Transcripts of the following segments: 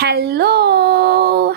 Hello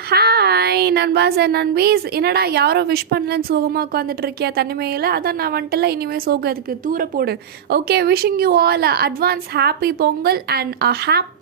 hi நண்பாஸ் and நண்பீஸ். என்னடா யாரோ விஷ் பண்ணலன்னு சோகமாக உட்காந்துட்டு இருக்கியா தனிமையில்? அதான் நான் வந்துட்டுல இனிமேல் சோகம் அதுக்கு தூர போடு. Okay, wishing you all advance happy Pongal and a happy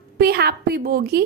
போகி.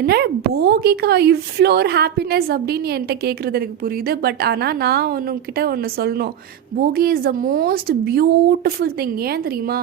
என்ன போகிக்கா இவ்வளோ ஒரு ஹாப்பினஸ் அப்படின்னு என்கிட்ட கேட்குறது எனக்கு புரியுது. பட் ஆனால் நான் ஒன்றுக்கிட்ட ஒன்று சொல்லணும். போகி is the most beautiful thing. ஏன் தெரியுமா?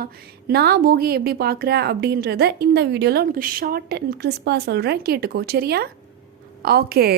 நான் போகி எப்படி பார்க்குறேன் அப்படின்றத இந்த வீடியோவில் உனக்கு ஷார்ட் அண்ட் கிறிஸ்பாக சொல்கிறேன், கேட்டுக்கோ சரியா? ஓகே,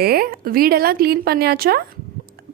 வீடெல்லாம் க்ளீன் பண்ணியாச்சா?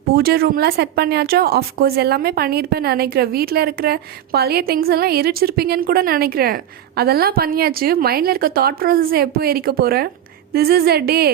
பூஜை ரூம்லாம் செட் பண்ணியாச்சோ? ஆஃப்கோர்ஸ் எல்லாமே பண்ணியிருப்பேன்னு நினைக்கிறேன். வீட்டில் இருக்கிற பழைய திங்ஸ் எல்லாம் எரிச்சிருப்பீங்கன்னு கூட நினைக்கிறேன். அதெல்லாம் பண்ணியாச்சு. மைண்டில் இருக்க தாட் ப்ராசஸை எப்போ எரிக்க போகிறேன்? திஸ் இஸ் அ டே.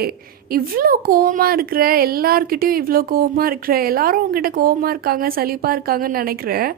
இவ்வளோ கோவமாக இருக்கிற எல்லாருக்கிட்டையும், இவ்வளோ கோவமாக இருக்கிற எல்லாரும் உங்ககிட்ட கோவமாக இருக்காங்க, சலிப்பாக இருக்காங்கன்னு நினைக்கிறேன்.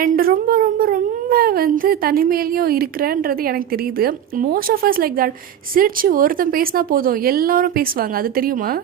அண்ட் ரொம்ப ரொம்ப ரொம்ப தனிமையிலையும் இருக்கிறேன்றது எனக்கு தெரியுது. Most of us like that. சிரிச்சு ஒருத்தன் பேசினா போதும் எல்லாரும் பேசுவாங்க, அது தெரியுமா?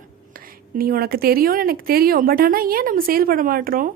நீ உனக்கு தெரியும்னு எனக்கு தெரியும். பட் ஆனால் ஏன் நம்ம செயல்பட மாட்டோம்?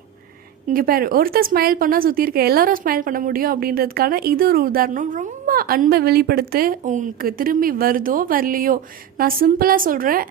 இங்கே பாரு, ஒருத்தர் ஸ்மைல் பண்ணால் சுற்றி இருக்க எல்லாரும் ஸ்மைல் பண்ண முடியும் அப்படின்றதுக்கான இது ஒரு உதாரணம். ரொம்ப அன்பை வெளிப்படுத்து. உனக்கு திரும்பி வருதோ வரலையோ, நான் சிம்பிளாக சொல்கிறேன்,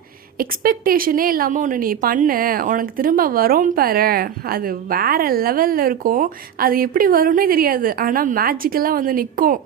எக்ஸ்பெக்டேஷனே இல்லாமல் ஒன்று நீ பண்ண, உனக்கு திரும்ப வரும் பாரு, அது வேறு லெவலில் இருக்கும். அது எப்படி வரும்னே தெரியாது, ஆனால் மேஜிக்கலாக நிற்கும்,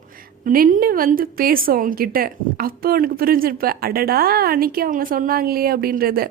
நின்று பேசும் உங்ககிட்ட. அப்போ உனக்கு புரிஞ்சிருப்ப, அடடா அன்றைக்கி அவங்க சொன்னாங்களே அப்படின்றத.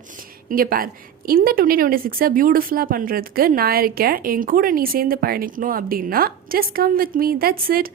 இங்கே பார், இந்த 2026 பியூட்டிஃபுல்லாக பண்ணுறதுக்கு நான் இருக்கேன். என் கூட நீ சேர்ந்து பயணிக்கணும் அப்படின்னா just come with me, that's it.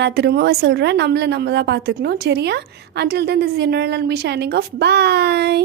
நான் திரும்ப சொல்கிறேன், நம்ம தான் பார்த்துக்கணும் சரியா? Until then, this is your Nirala and me shining off. Bye.